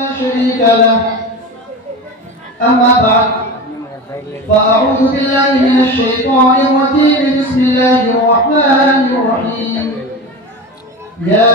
لا شريك له. أما بعد، فأعوذ بالله من الشيطان الرجيم. بسم الله الرحمن الرحيم. يا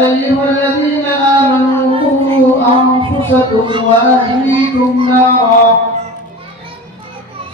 أيها الذين آمنوا قوا أنفسكم وأهليكم نارا.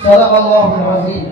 صدق الله العظيم.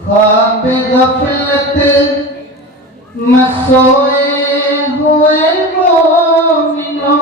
خواب غفلت میں سوئے ہوئے مومنوں،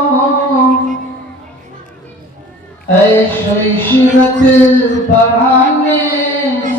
عیش و عشرت بڑھانے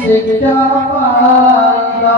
سے کیا فائدہ.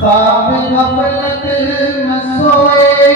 خواب غفلت میں سوئے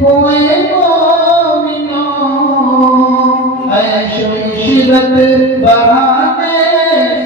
ہوئے مومنوں، عیش و عشرت بڑھانے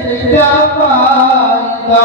سے کیا فائدہ.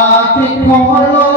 آنکھ کھولو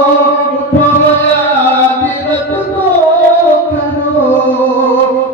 اٹھو آخرت کو کرو،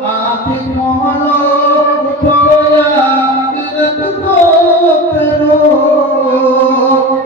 آنکھ کھولو اٹھو آخرت کو کرو.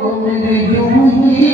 عمر یوں ہی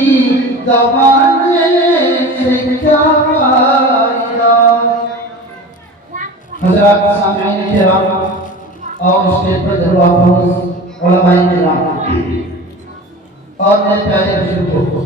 گنوانے سے کیا فائدہ. حضرات سامعین کرام اور اس کے پرجواب علماء کرام اور میرے پیارے بزرگوں،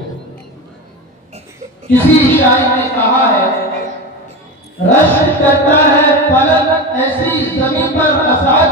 کسی شاعر نے کہا ہے، رشک کرتا ہے فلک ایسی زمین پر اسعد،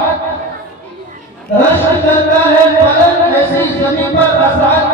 رشک کرتا ہے فلک ایسی زمین پر اسعد،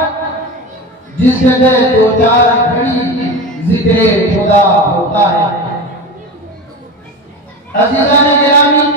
جس جگہ دو چار گھڑی ذکر خدا ہوتا ہے. عزیزان گرامی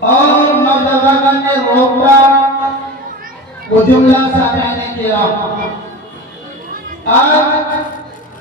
اور نوجوانان نے روکا وہ جملہ سامعین کرام. آج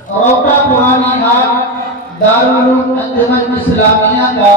روکا پرانی ہاٹ دارالعلوم انجمن اسلامیہ کا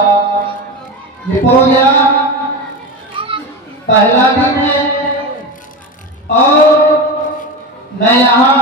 یہ پروگرام پہلا دن ہے اور میں یہاں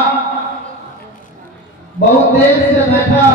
بہت دیر سے بیٹھا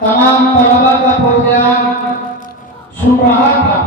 تمام طلباء کا پروگرام سن رہا تھا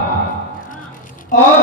اور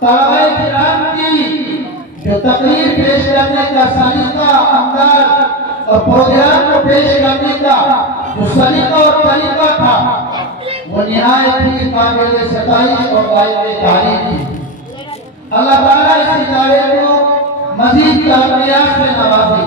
طلباء کرام کی جو تقریر پیش کرنے کا سلیقہ انداز اور پروگرام کو پیش کرنے کا جو سلیقہ اور طریقہ تھا وہ نہایت ہی قابل ستائش اور قابل تعریف تھی. اللہ تعالیٰ اس ادارے کو مزید ترقیات سے نوازے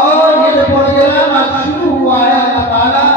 اور یہ جو پروگرام آج شروع ہوا ہے اللہ تعالیٰ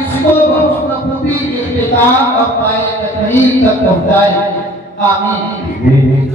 اس کو بحسن خوبی اختتام اور پائے تکمیل تک پہنچائے. آمین.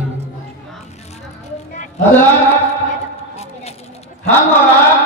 حضرات، ہم اور آپ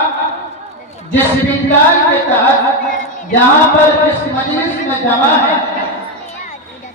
جس بندال کے تحت یہاں پر جس مجلس میں جمع ہے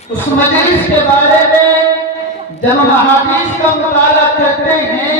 اس مجلس کے بارے میں جب ہم احادیث کا مطالعہ کرتے ہیں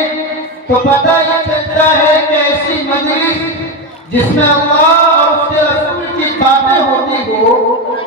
تو پتہ یہ چلتا ہے کہ ایسی مجلس جس میں اللہ اور اس کے رسول کی باتیں ہوتی ہو،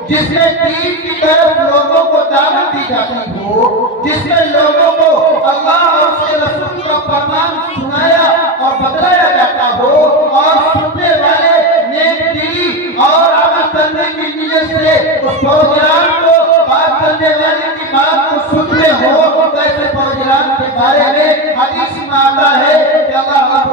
جس میں دین کی طرف لوگوں کو دعوت دی جاتی ہو، جس میں لوگوں کو اللہ اور اس کے رسول کا فرمان سنایا اور بتلایا جاتا ہو اور سننے والے نیک دلی اور عمل کرنے کی نیت سے اس پروگرام کو بات کرنے والے کی بات کو سنتے ہو. ایسے پروگرام کے بارے میں حدیث میں آتا ہے کہ اللہ رب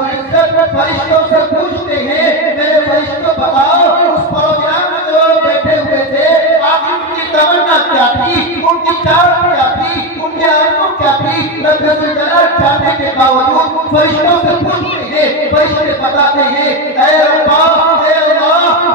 العزت فرشتوں سے پوچھتے ہیں، میرے فرشتوں بتاؤ اس پروگرام میں جو لوگ بیٹھے ہوئے تھے آپ ان کی تمنا کیا تھی، ان کی چاہت کیا تھی، ان کے آرزو کیا تھی. رب الجلال چاہنے کے باوجود فرشتوں سے پوچھتے ہیں، فرشتے بتاتے ہیں اے اللہ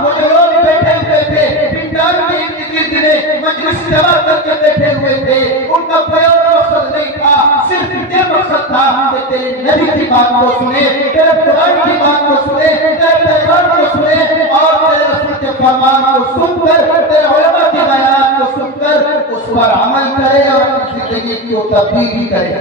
وہ جو لوگ بیٹھے ہوئے تھے بندار کے ارد گرد میں مجلس جمع کر کے بیٹھے ہوئے تھے، ان کا کوئی اور مقصد نہیں تھا، صرف یہ مقصد تھا کہ تیرے نبی کی بات کو سنے، تیرے قرآن کی بات کو سنے، تیرے پیغام کو سنے اور تیرے رسول کے فرمان کو سن کر، تیرے علماء کی بیانات کو سن کر اس پر عمل کرے اور اپنی زندگی کو تبدیل کرے،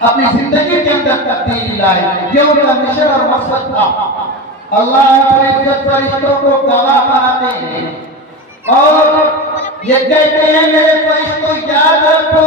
اپنی زندگی کے اندر تبدیلی لائے. یہ ان کا مشن اور مقصد تھا. اللہ رب العزت فرشتوں کو گواہ بناتے ہیں اور یہ کہتے ہیں میرے فرشتوں یاد رکھو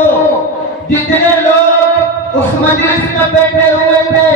جتنے لوگ اس مجلس میں بیٹھے ہوئے تھے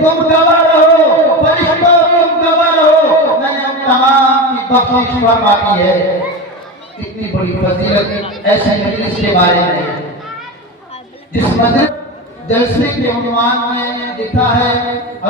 تم گواہ رہو، فرشتوں تم گواہ رہو، میں نے ان تمام کی بخشش فرمائی ہے. اتنی بڑی فضیلت ایسے مجلس کے بارے میں جس مجلس جلسے کے عنوان میں لکھا ہے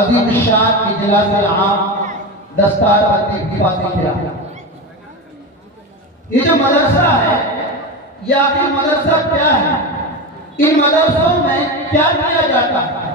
عظیم الشان اجلاس عام دستار بندی حفاظت کرام۔ یہ جو مدرسہ ہے یہ آخر مدرسہ کیا ہے؟ ان مدرسوں میں کیا کیا جاتا ہے؟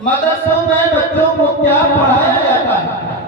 مدرسوں میں بچوں کو کیا پڑھایا جاتا ہے؟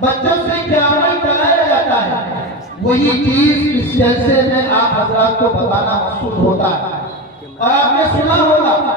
بچوں سے کیا عمل کرایا جاتا ہے؟ وہی چیز اس جلسے میں آپ حضرات کو بتانا مقصود ہوتا ہے۔ اور آپ نے سنا ہوگا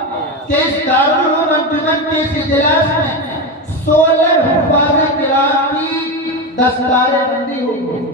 کہ اس دارالعلوم انجمن کے اس اجلاس میں 16 حفاظ کرام کی دستار بندی ہوئی۔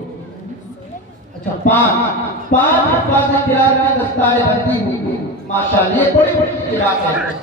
اچھا، پانچ حفاظ کرام کی دستار بندی ہوئی۔ ماشاءاللہ، یہ بڑی بڑی کرام ہے۔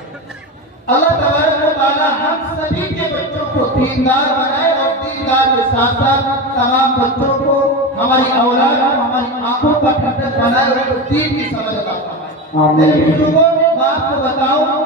اللہ تبارک و تعالی ہم سبھی کے بچوں کو دیندار بنائے اور دیندار کے ساتھ ساتھ تمام بچوں کو، ہماری اولاد کو، ہماری آنکھوں کا ٹھنڈک بنائے اور دین کی سمجھ عطا فرمائے۔ میرے بزرگوں، میں آپ کو بتاؤں،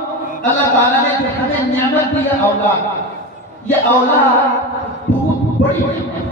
اللہ تعالیٰ نے جو ہمیں نعمت دی ہے اولاد، یہ اولاد بہت بڑی ہے۔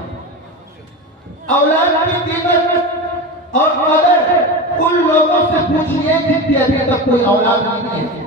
اولاد کی قیمت اور قدر ان لوگوں سے پوچھئے جن کی ابھی تک کوئی اولاد نہیں ہے۔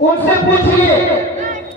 ان سے پوچھئے،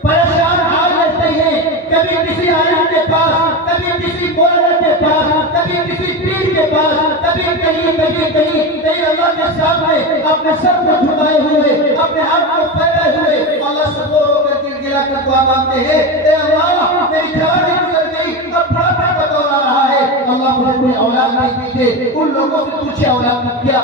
پریشان حال رہتے ہیں، کبھی کسی عالم کے پاس، کبھی کسی مولانا کے پاس، کبھی کسی پیر کے پاس، کبھی کہیں اللہ کے سامنے اپنے سر کو جھکائے ہوئے، اپنے ہاتھ کو پھیلائے ہوئے اللہ سے رو رو کر گڑگڑا کر دعا مانگتے ہیں، اے اللہ میری جوانی گزر گئی، اب بڑھاپے کا دور آ رہا ہے، اللہ مجھے کوئی اولاد نہیں دیجیے۔ ان لوگوں سے پوچھے اولاد کی کیا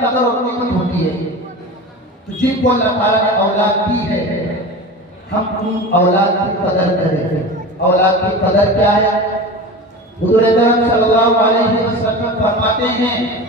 قدر اور قیمت ہوتی ہے۔ جن کو اللہ تعالیٰ نے اولاد دی ہے، ہم ان اولاد کی قدر کریں۔ اولاد کی قدر کیا ہے؟ حضور اکرم صلی اللہ علیہ وسلم فرماتے ہیں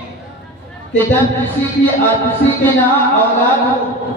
کہ جب کسی کے یہاں اولاد ہو،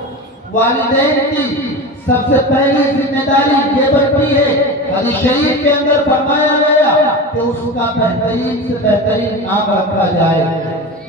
والدین کی سب سے پہلی ذمہ داری یہ بنتی ہے، حدیث شریف کے اندر فرمایا گیا کہ اس کا بہترین سے بہترین نام رکھا جائے۔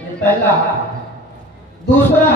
یہ پہلا۔ دوسرا،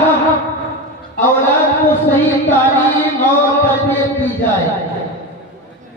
اولاد کو صحیح تعلیم اور تربیت دی جائے۔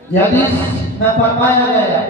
یہ حدیث میں فرمایا گیا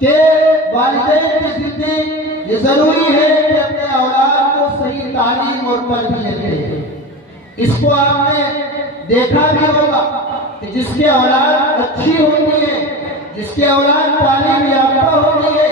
کہ والدین کی ذمہ یہ ضروری ہے کہ اپنے اولاد کو صحیح تعلیم اور تربیت دے۔ اس کو آپ نے دیکھا بھی ہوگا کہ جس کی اولاد اچھی ہوتی ہے، جس کی اولاد تعلیم یافتہ ہوتی ہے،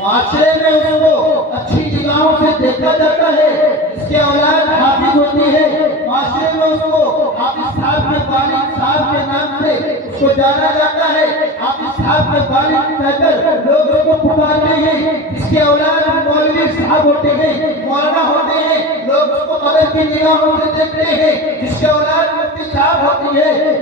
معاشرے میں اس کو اچھی نگاہوں سے دیکھا جاتا ہے۔ جس کی اولاد حافظ ہوتی ہے، معاشرے میں اس کو حافظ صاحب کے والد صاحب کے نام سے اس کو جانا جاتا ہے، حافظ صاحب کے والد کہہ کر لوگ اس کو پکارتے ہیں۔ جس کی اولاد مولوی صاحب ہوتے ہیں، مولانا ہوتے ہیں، لوگ اس کو قدر کی نگاہوں سے دیکھتے ہیں۔ جس کی اولاد مفتی صاحب ہوتی ہے،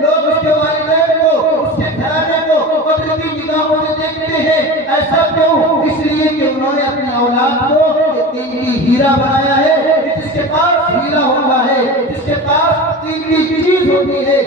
لوگ اس کے والدین کو، اس کے گھرانے کو قدر کی نگاہوں سے دیکھتے ہیں۔ ایسا کیوں؟ اس لیے کہ انہوں نے اپنی اولاد کو قیمتی ہیرا بنایا ہے۔ جس کے پاس ہیرا ہوتا ہے، جس کے پاس قیمتی چیز ہوتی ہے،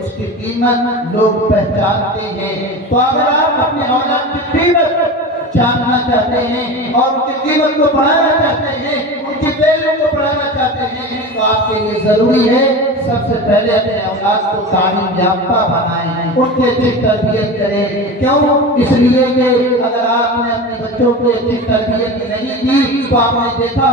اس کی قیمت لوگ پہچانتے ہیں۔ تو اگر آپ اپنی اولاد کی قیمت جاننا چاہتے ہیں اور ان کی قیمت کو بڑھانا چاہتے ہیں، ان کی ویلیو کو بڑھانا چاہتے ہیں، تو آپ کے لیے ضروری ہے سب سے پہلے اپنے اولاد کو تعلیم یافتہ بنائیں، ان کی اچھی تربیت کریں۔ کیوں؟ اس لیے کہ اگر آپ نے اپنے بچوں کو اچھی تربیت نہیں دی تو آپ نے دیکھا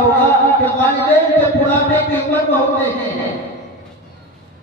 ہوگا کہ والدین کے بڑھاپے کی عمر میں ہوتے ہیں،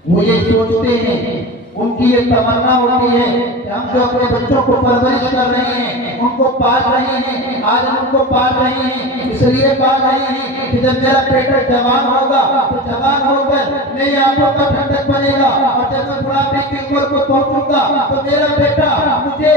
وہ یہ سوچتے ہیں، ان کی یہ تمنا ہوتی ہے کہ ہم جو اپنے بچوں کو پرورش کر رہے ہیں، ان کو پال رہے ہیں، آج ہم ان کو پال رہے ہیں، اس لیے پال رہے ہیں کہ جب میرا بیٹا جوان ہوگا تو جوان ہو کر میری آنکھوں کا ٹھنڈک بنے گا، اور جب میں بڑھاپے کی عمر کو پہنچوں گا تو میرا بیٹا مجھے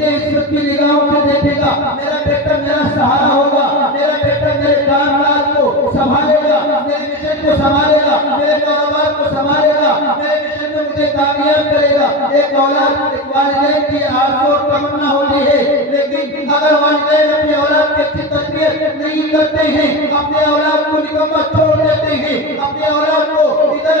عزت کی نگاہوں سے دیکھے گا، میرا بیٹا میرا سہارا ہوگا، میرا بیٹا میرے کاروبار کو سنبھالے گا، میرے مشن کو سنبھالے گا، میرے کاروبار کو سنبھالے گا، میرے مشن میں مجھے کامیاب کرے گا۔ ایک اولاد ایک والدین کی آرزو اور تمنا ہوتی ہے، لیکن اگر والدین اپنی اولاد کی اچھی تربیت نہیں کرتے ہیں، اپنے اولاد کو نکما چھوڑ دیتے ہیں، اپنے اولاد کو ادھر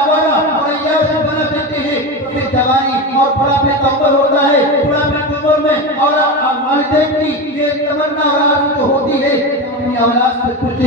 آوارہ اور عیاش بنا دیتے ہیں، تو پھر جوانی اور بڑھاپے کا عمر ہوتا ہے۔ بڑھاپے کی عمر میں والدین کی یہ تمنا اور آرزو ہوتی ہے اپنی اولاد سے کچھ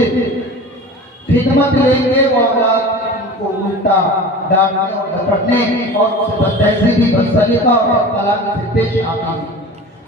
خدمت لیں گے، وہ اولاد کو الٹا ڈانٹنے اور ڈپٹنے اور اس سے بدتہذیبی بدسلیقہ اور طلاق سے پیش آتی ہے۔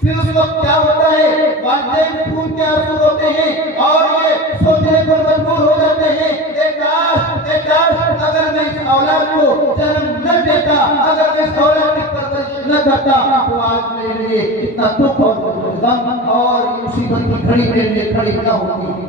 پھر اس وقت کیا ہوتا ہے؟ والدین خون کے آنسو ہوتے ہیں اور یہ سوچنے پر مجبور ہو جاتے ہیں، ایک کاش اگر اگر میں اس اولاد کو جنم نہ دیتا، اگر میں اس اولاد کی پرورش نہ کرتا تو آج میرے لیے اتنا دکھ اور غم اور مصیبت کی گھڑی میرے لیے کھڑی نہ ہوتی۔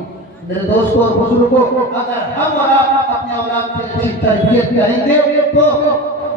میرے دوستوں اور بزرگوں، اگر ہم اور آپ اپنے اولاد کی اچھی تربیت کریں گے تو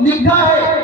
لکھا ہے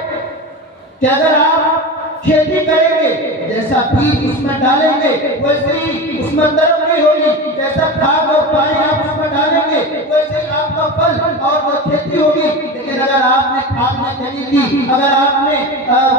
کہ اگر آپ کھیتی کریں گے، جیسا بیج اس میں ڈالیں گے ویسے ہی اس میں ترقی ہوگی، جیسا کھاد اور پانی آپ اس میں ڈالیں گے ویسے ہی آپ کا پھل اور وہ کھیتی ہوگی۔ لیکن اگر آپ نے کھاد میں کمی کی، اگر آپ نے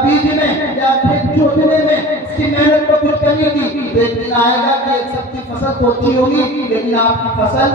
بیج میں یا کھیت جوتنے میں اس کی محنت کو کچھ کمی کی، تو ایک دن آئے گا کہ سب کی فصل تو اچھی ہوگی لیکن آپ کی فصل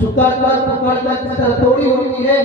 سکڑ کر پکڑ کر جس طرح توڑی ہوتی ہے،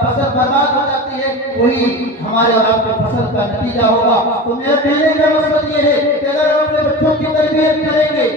فصل برباد ہو جاتی ہے، وہی ہمارے اور آپ کے فصل کا نتیجہ ہوگا۔ تو میرا کہنے کا مقصد یہ ہے کہ اگر ہم اپنے بچوں کی تربیت کریں گے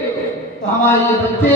تو ہمارے یہ بچے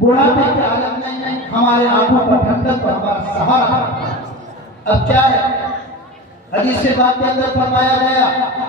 بڑھاپے کی حالت میں ہمارے آنکھوں کا ٹھنڈک اور ہمارا سہارا۔ اب کیا ہے، حدیث سے بات کے اندر فرمایا گیا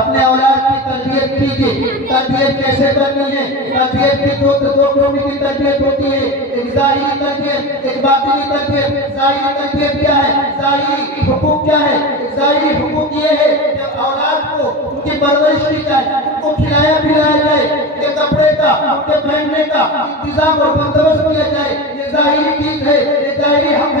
اپنے اولاد کی تربیت کیجیے۔ تربیت کیسے کرنی ہے؟ تربیت کی دو قسم کی تربیت ہوتی ہے، ایک ظاہری تربیت، ایک باطنی تربیت۔ ظاہری تربیت کیا ہے؟ ظاہری حقوق کیا ہے؟ ظاہری حقوق یہ ہے کہ اولاد کو ان کی پرورش کی جائے، ان کو کھلایا پلایا جائے، کہ کپڑے کا، ان کے پہننے کا انتظام اور بندوبست کیا جائے۔ یہ ظاہری چیز ہے، یہ ظاہری حق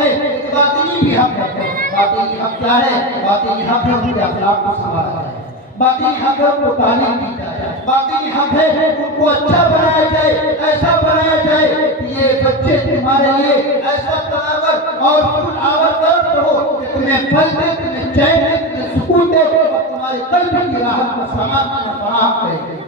ہے، ایک باطنی بھی حق ہے۔ باطنی حق کیا ہے؟ باطنی حق ہے ان کے اخلاق کو سنبھالا جائے، باطنی حق ہے ان کو تعلیم دی جائے، باطنی حق ہے ان کو اچھا بنایا جائے، ایسا بنایا جائے کہ یہ بچے تمہارے لیے ایسا تناور اور پھول آور درد ہو کہ تمہیں پھل دے، تمہیں چین دے، تمہیں سکون دے اور تمہارے قلب کی راحت کا سامان فراہم کرے۔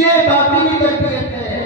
یہ باطنی تربیت ہے۔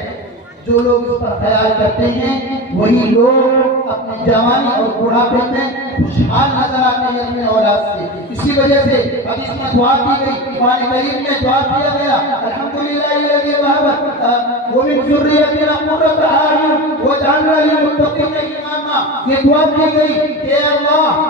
جو لوگ اس پر خیال کرتے ہیں وہی لوگ اپنی جوانی اور بڑھاپے میں خوشحال نظر آتے ہیں اپنے اولاد سے۔ اسی وجہ سے حدیث میں دعا کی گئی، قرآن کریم میں دعا کیا گیا الحمدللہ الذی وهب ومن ذریتنا قرۃ اعین واجعلنا للمتقین اماما۔ یہ دعا کی گئی کہ اللہ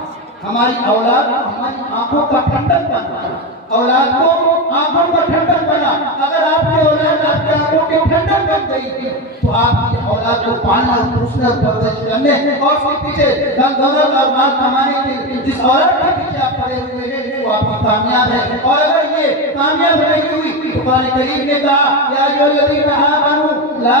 ہماری اولاد ہماری آنکھوں کا ٹھنڈک بنا، اولاد کو آنکھوں کا ٹھنڈک بنا۔ اگر آپ کی اولاد آپ کی آنکھوں کی ٹھنڈک بن گئی تو آپ کی اولاد کو پالنا اور پوسنا اور پرورش کرنے اور اس کے پیچھے دھن دولت اور مال کمانے کے جس اولاد کے پیچھے آپ پڑے ہوئے ہیں وہ آپ کی کامیاب ہے۔ اور اگر یہ کامیاب نہیں ہوئی تو قرآن کریم نے کہا یا ایھا الذین آمنوا لا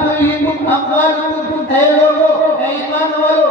تلہکم اموالکم، اے لوگوں، اے ایمان والو،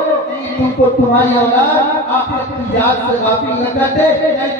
تم کو تمہاری اولاد آخرت کی یاد سے غافل نہ کر دے،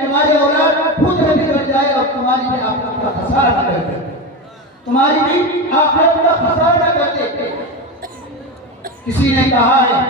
تمہاری اولاد خود نہ بگڑ جائے اور تمہاری بھی آخرت کا خسارہ نہ کر دے، تمہاری بھی آخرت کا خسارہ نہ کر دے۔ کسی نے کہا ہے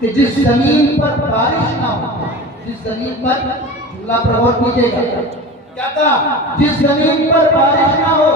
کہ جس زمین پر بارش نہ ہو، جس زمین پر جملہ پر غور کیجیے گا، کیا کہا؟ جس زمین پر بارش نہ ہو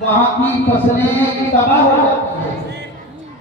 وہاں کی فصلیں تباہ ہو جاتی ہیں،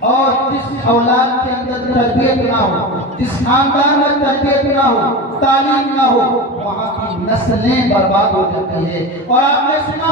اور جس اولاد کے اندر تربیت نہ ہو، جس خاندان میں تربیت نہ ہو، تعلیم نہ ہو، وہاں کی نسلیں برباد ہو جاتی ہیں۔ اور آپ نے سنا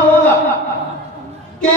ہوگا کہ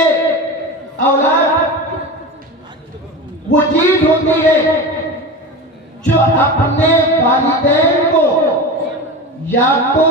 اولاد وہ چیز ہوتی ہے جو اپنے والدین کو یا تو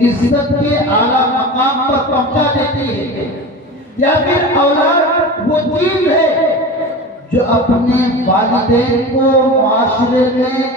عزت کے اعلیٰ مقام پر پہنچا دیتی ہے، یا پھر اولاد وہ چیز ہے جو اپنے والدین کو معاشرے میں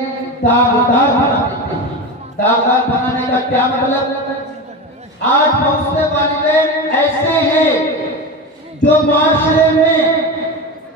داغدار بنا دیتی ہے۔ داغدار بنانے کا کیا مطلب؟ آج بہت سے والدین ایسے ہیں جو معاشرے میں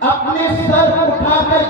اپنے سر اٹھا کر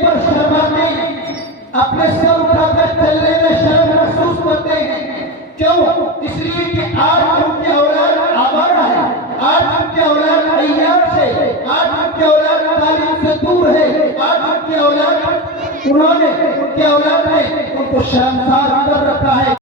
پر شرماتے ہیں، اپنے سر اٹھا کر چلنے میں شرم محسوس کرتے ہیں۔ کیوں؟ اس لیے کہ آج ان کی اولاد آوارہ ہے، آج ان کی اولاد عیار سے، آج ان کی اولاد تعلیم سے دور ہے، آج ان کی اولاد ان کی اولاد نے ان کو شرمسار کر رکھا ہے۔